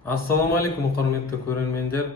Ассалаумағалейкум, құрметті көрермендер.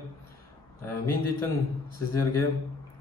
Мен дейтін сіздерге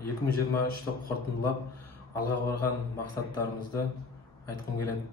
2023-ті қорытындылап, алға қойған мақсаттарымызды айтқым келеді.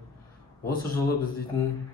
Осы жылы біз дейтін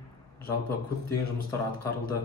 жалпы көптеген жұмыстар атқарылды.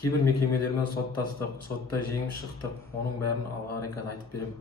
Кейбір мекемелермен соттастық, сотта жеңіп шықтық. Оның бәрін алға қарай айтып беремін.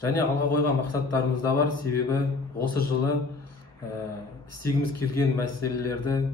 Және алға қойған мақсаттарымыз да бар, себебі осы жылы істегіміз келген мәселелерді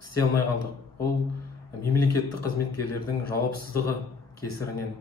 істей алмай қалдық. Ол мемлекеттік қызметкерлердің жауапсыздығы кесірінен.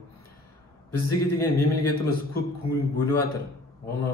Біздегі деген мемлекетіміз көп көңіл бөліп жатыр. Оны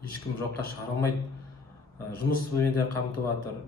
ешкім жоққа шығарылмайды. Жұмыспен де қамтып жатыр.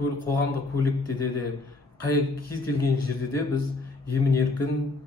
Қоғамдық көлікте де кез келген жерде де біз емін-еркін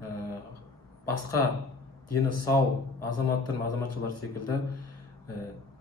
басқа дені сау азаматтар, азаматшалар секілді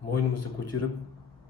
мойнымызды көтеріп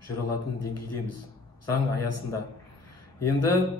жүре алатын деңгейдеміз заң аясында. Енді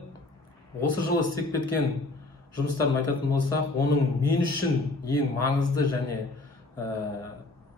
осы жылы істеп кеткен жұмыстарын айтатын болсақ, оның мен үшін ең маңызды және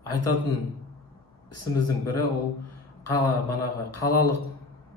айтатын ісіміздің бірі ол қалалық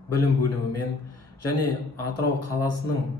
білім бөлімімен және Атырау қаласының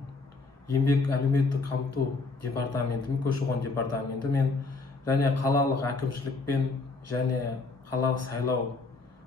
еңбек әлеуметтік қамту департаментімен, көші-қон департаментімен және қалалық әкімшілікпен және қалалық сайлау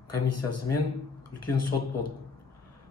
комиссиясымен үлкен сот болды.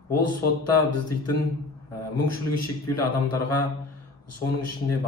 Ол сотта біз дейтін мүмкіншілігі шектеулі адамдарға, соның ішінде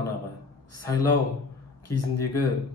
сайлау кезіндегі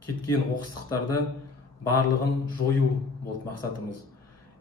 кеткен оқыстықтарды барлығын жою болды мақсатымыз.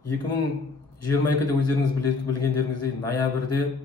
2022-де өздеріңіз білгендеріңіздей ноябрьде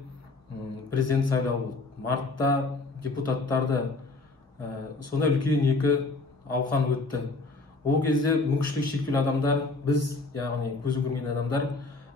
президент сайлауы болды. Мартта депутаттарды сонда үлкен екі ауқан өтті. Ол кезде мүмкіншілігі шектеулі адамдар, біз, яғни көзі көрмеген адамдар,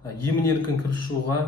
емін-еркін кіріп шығуға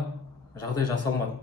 жағдай жасалмады.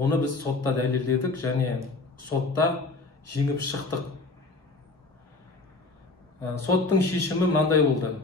Оны біз сотта дәлелдедік және сотта жеңіп шықтық. Соттың шешімі мынандай болды.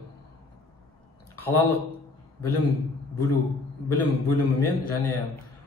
Қалалық білім бөлімімен және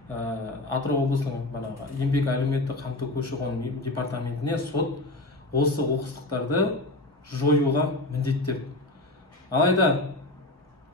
Атырау облысының еңбек әлеуметтік қамту көші-қон департаментіне сот осы оқыстықтарды жоюға міндеттеді. Алайда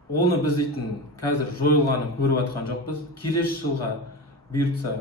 оны біз дейтін қазір жойылғанын көріп жатқан жоқпыз. Келесі жылға бұйыртса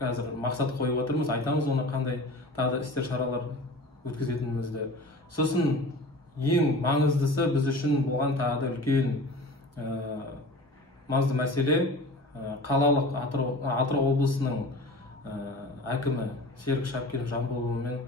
қазір мақсат қойып отырмыз, айтамыз оны қандай тағы істер шаралар өткізетінімізді. Сосын ең маңыздысы біз үшін болған тағы да үлкен маңызды мәселе қалалық Атырау облысының әкімі Серік Шапкенов Жамбылұлымен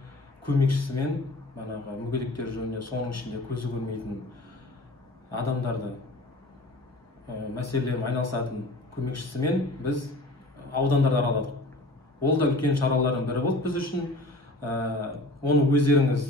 көмекшісімен мүгедектер жөнінде, соның ішінде көзі көрмейтін адамдарды мәселелермен айналысатын көмекшісімен біз аудандарды араладық. Ол да үлкен шаралардың бірі болды біз үшін. Оны өздеріңіз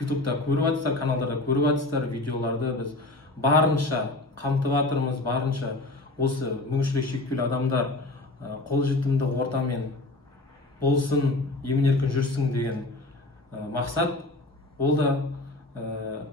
ютубта көріп жатсыздар, каналдарда көріп жатсыздар, видеоларды біз барынша қамтып жатырмыз, барынша осы мүмкіншілігі шектеулі адамдар қолжетімді ортамен болсын, емін-еркін жүрсін деген мақсат. Ол да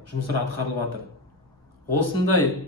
жұмыстар атқарылып жатыр. Осындай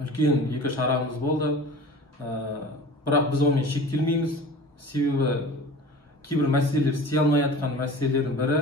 үлкен екі шарамыз болды. Бірақ біз онымен шектелмейміз. Себебі кейбір мәселелер істей алмай жатқан мәселелердің бірі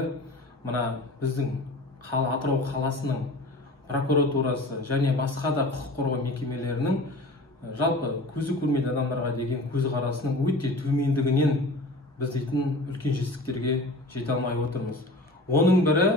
мына біздің Атырау қаласының прокуратурасы және басқа да құқық қорғау мекемелерінің жалпы көзі көрмейтін адамдарға деген көзқарасының өте төмендігінен біз дейтін үлкен жетістіктерге жете алмай отырмыз. Оның бірі,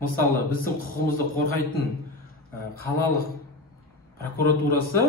мысалы, біздің құқығымызды қорғайтын қалалық прокуратурасы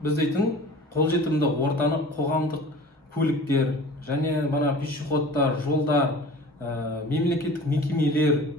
біз дейтін қолжетімді ортаны қоғамдық көліктер және пешеходтар, жолдар, мемлекеттік мекемелер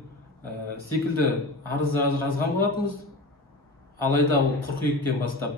секілді арыз жазған болатынбыз. Алайда ол қыркүйектен бастап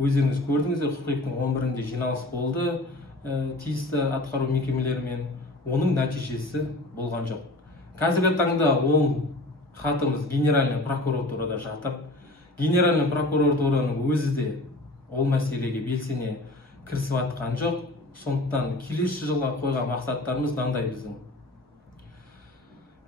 өздеріңіз көрдіңіздер, қыркүйектің 11-інде жиналыс болды тиісті атқару мекемелерімен. Оның нәтижесі болған жоқ. Қазіргі таңда ол хатымыз Генеральный прокуратурада жатыр. Генеральный прокуратураның өзі де ол мәселеге белсене кірісіп жатқан жоқ. Сондықтан келесі жылға қойған мақсаттарымыз мынандай біздің.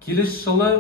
Келесі жылы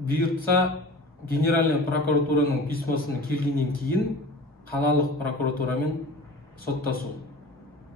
бұйыртса Генеральный прокуратураның письмосын келгеннен кейін қалалық прокуратурамен соттасу.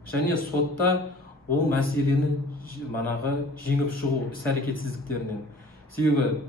Және сотта ол мәселені жеңіп шығу іс-әрекетсіздіктерінен. Себебі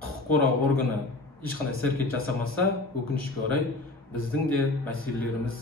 құқық қорғау органы ешқандай іс-әрекет жасамаса, өкінішке орай біздің де мәселелеріміз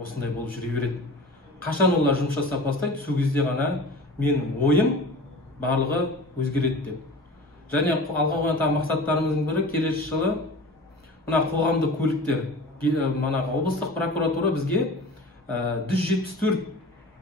осындай болып жүре береді. Қашан олар жұмыс жасап бастайды, сол кезде ғана менің ойым барлығы өзгереді деп. Және алға қойған тағы мақсаттарымыздың бірі келесі жылы мына қоғамдық көліктер, облыстық прокуратура бізге 174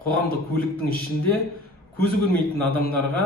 қоғамдық көліктің ішінде көзі көрмейтін адамдарға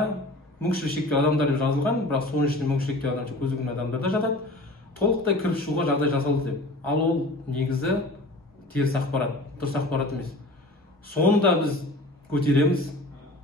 мүмкіншілігі шектеулі адамдар деп жазылған, бірақ соның ішінде мүмкіншілігі шектеулі адамдар, көзі көрмейтін адамдар да жатады. Толықтай кіріп шығуға жағдай жасалды деп. Ал ол негізі теріс ақпарат, дұрыс ақпарат емес. Соны да біз көтереміз,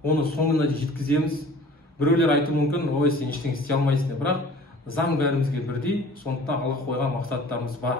оны соңына дейін жеткіземіз. Біреулер айтуы мүмкін, ой, сен ештеңе істей алмайсың деп, бірақ заң бәрімізге бірдей, сондықтан алға қойған мақсаттарымыз бар.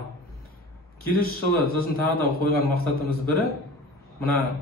Келесі жылы сосын тағы да қойған мақсатымыз бірі, мына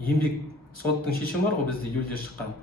еңбек соттың шешімі бар ғой, бізде июльде шыққан.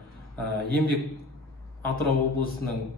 Еңбек Атырау облысының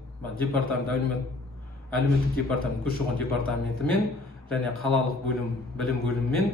әлеуметтік департамент, көші-қон департаментімен және қалалық білім бөлімімен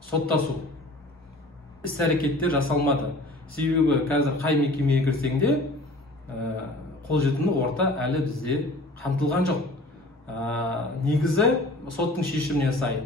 соттасу іс-әрекеттер жасалмады. Себебі қазір қай мекемеге кірсең де қолжетімді орта әлі бізде қамтылған жоқ. Негізі соттың шешіміне сай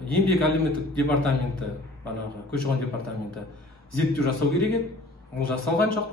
еңбек әлеуметтік департаменті, көші-қон департаменті зерттеу жасау керек еді, ол жасалған жоқ,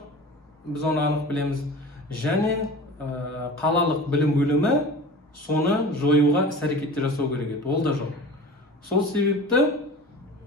біз оны анық білеміз. Және қалалық білім бөлімі соны жоюға іс-әрекеттер жасау керек еді, ол да жоқ. Сол себепті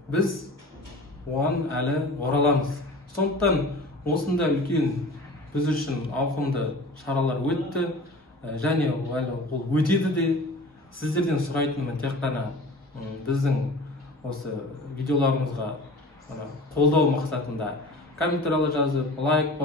біз оған әлі ораламыз. Сондықтан осында үлкен біз үшін ауқымды шаралар өтті, және ол өтеді де. Сіздерден сұрайтыным тек қана біздің осы видеоларымызға қолдау мақсатында комментариялар жазып, лайк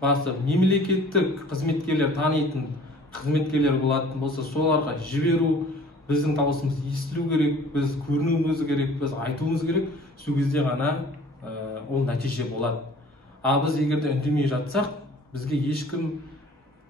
басып, мемлекеттік қызметкерлер, танитын қызметкерлер болатын болса, соларға жіберу, біздің дауысымыз естілу керек, біз көрінуіміз керек, біз айтуымыз керек, сол кезде ғана ол нәтиже болады. А біз егерде үндемей жатсақ, бізге ешкім,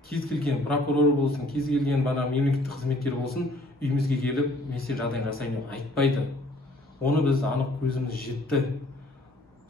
кез келген прокурор болсын, кез келген мемлекеттік қызметкер болсын, үйімізге келіп, мен сен жағдайын жасайын деп айтпайды. Оны біз анық көзіміз жетті.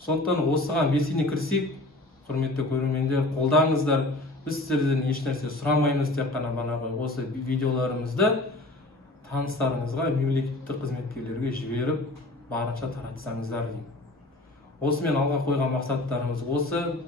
Сондықтан осыған белсене кірсек, құрметті көрермендер, қолдаңыздар. Біз сіздерден ешнәрсе сұрамаймыз, тек қана осы видеоларымызды таныстарыңызға, мемлекеттік қызметкерлерге жіберіп, барынша таратсаңыздар деймін. Осымен алға қойған мақсаттарымыз осы.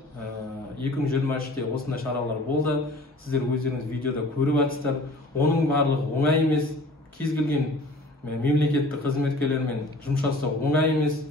2023-те осындай шаралар болды. Сіздер өздеріңіз видеода көріп жатсыздар. Оның барлығы оңай емес. Кез келген мемлекеттік қызметкерлермен жұмыс жасау оңай емес.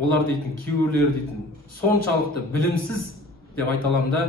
Олар дейтін, кейбіреулер дейтін, соншалықты білімсіз деп айта аламын да,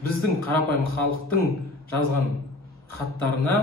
біздің қарапайым халықтың жазған хаттарына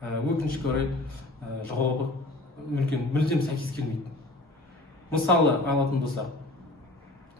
өкінішке орай жауабы мүлдем сәйкес келмейді. Мысалы алатын болсақ,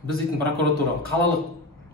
біз дейтін прокуратура, қалалық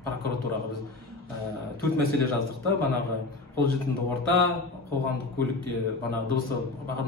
прокуратураға біз 4 мәселе жаздық та, қолжетімді орта, қоғамдық көлікте дыбысы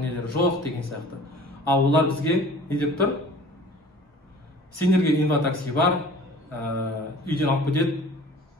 нелері жоқ деген сияқты. А олар бізге не деп тұр? Сендерге инватакси бар, үйден алып кетеді,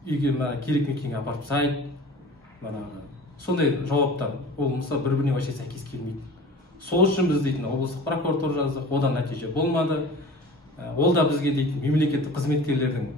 үйге керек мекенге апарып тастайды. Сондай жауаптар, ол мысалы бір-біріне вообще сәйкес келмейді. Сол үшін біз дейтін облыстық прокуратура жаздық, одан нәтиже болмады. Ол да бізге дейтін мемлекеттік қызметкерлердің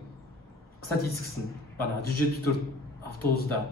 статистикасын 174 автобуста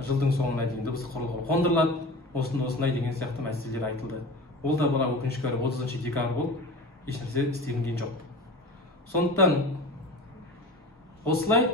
жылдың соңына дейін дыбыс құрылғылары қондырылады, осындай деген сияқты мәселелер айтылды. Ол да өкінішке орай 30 декабрь болып, ешнәрсе істелінген жоқ. Сондықтан осылай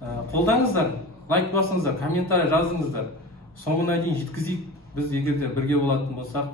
қолдаңыздар, лайк басыңыздар, комментарий жазыңыздар. Соңына дейін жеткізейік. Біз егерде бірге болатын болсақ,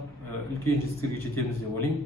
үлкен жетістіктерге жетеміз деп ойлаймын.